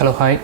Hello hi,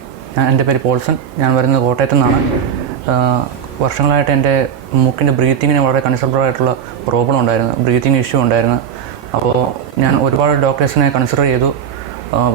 എൻ്റെ പേര് പോൾസൺ. ഞാൻ വരുന്നത് കോട്ടയത്തു നിന്നാണ്. വർഷങ്ങളായിട്ട് എൻ്റെ മൂക്കിൻ്റെ ബ്രീത്തിങ്ങിന് വളരെ കൺസിഡറബിൾ ആയിട്ടുള്ള പ്രോബ്ലം ഉണ്ടായിരുന്നു, ബ്രീത്തിങ് ഇഷ്യൂ ഉണ്ടായിരുന്നു. അപ്പോൾ ഞാൻ ഒരുപാട് ഡോക്ടേഴ്സിനെ കൺസിഡർ ചെയ്തു.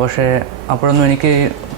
പക്ഷേ അപ്പോഴൊന്നും എനിക്ക്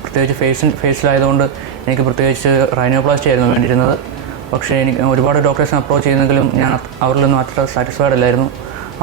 പ്രത്യേകിച്ച് ഫേസിലായതുകൊണ്ട് എനിക്ക് പ്രത്യേകിച്ച് റൈനോപ്ലാസ്റ്റി ആയിരുന്നു വേണ്ടിയിരുന്നത്. പക്ഷേ എനിക്ക് ഒരുപാട് ഡോക്ടേഴ്സിനെ അപ്രോച്ച് ചെയ്യുന്നെങ്കിലും ഞാൻ അവരിലൊന്നും അത്ര സാറ്റിസ്ഫൈഡ് അല്ലായിരുന്നു.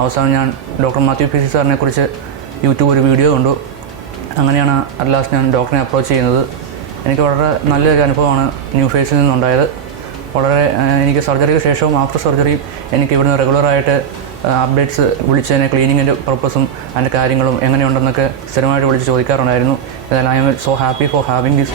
അവസാനം ഞാൻ ഡോക്ടർ മാത്യു പി സി സാറിനെ കുറിച്ച് യൂട്യൂബ് ഒരു വീഡിയോ കണ്ടു. അങ്ങനെയാണ് അറ്റ് ലാസ്റ്റ് ഞാൻ ഡോക്ടറിനെ അപ്രോച്ച് ചെയ്യുന്നത്. എനിക്ക് വളരെ നല്ലൊരു അനുഭവമാണ് ന്യൂ ഫേസിൽ നിന്നുണ്ടായത്. വളരെ എനിക്ക് സർജറിക്ക് ശേഷവും ആഫ്റ്റർ സർജറിയും എനിക്ക് ഇവിടുന്ന് റെഗുലറായിട്ട് അപ്ഡേറ്റ്സ് വിളിച്ച് തന്നെ ക്ലീനിങ്ങിൻ്റെ പർപ്പസും അതിൻ്റെ കാര്യങ്ങളും എങ്ങനെയുണ്ടെന്നൊക്കെ സ്ഥിരമായിട്ട് വിളിച്ച് ചോദിക്കാറുണ്ടായിരുന്നു. I'm so happy for having this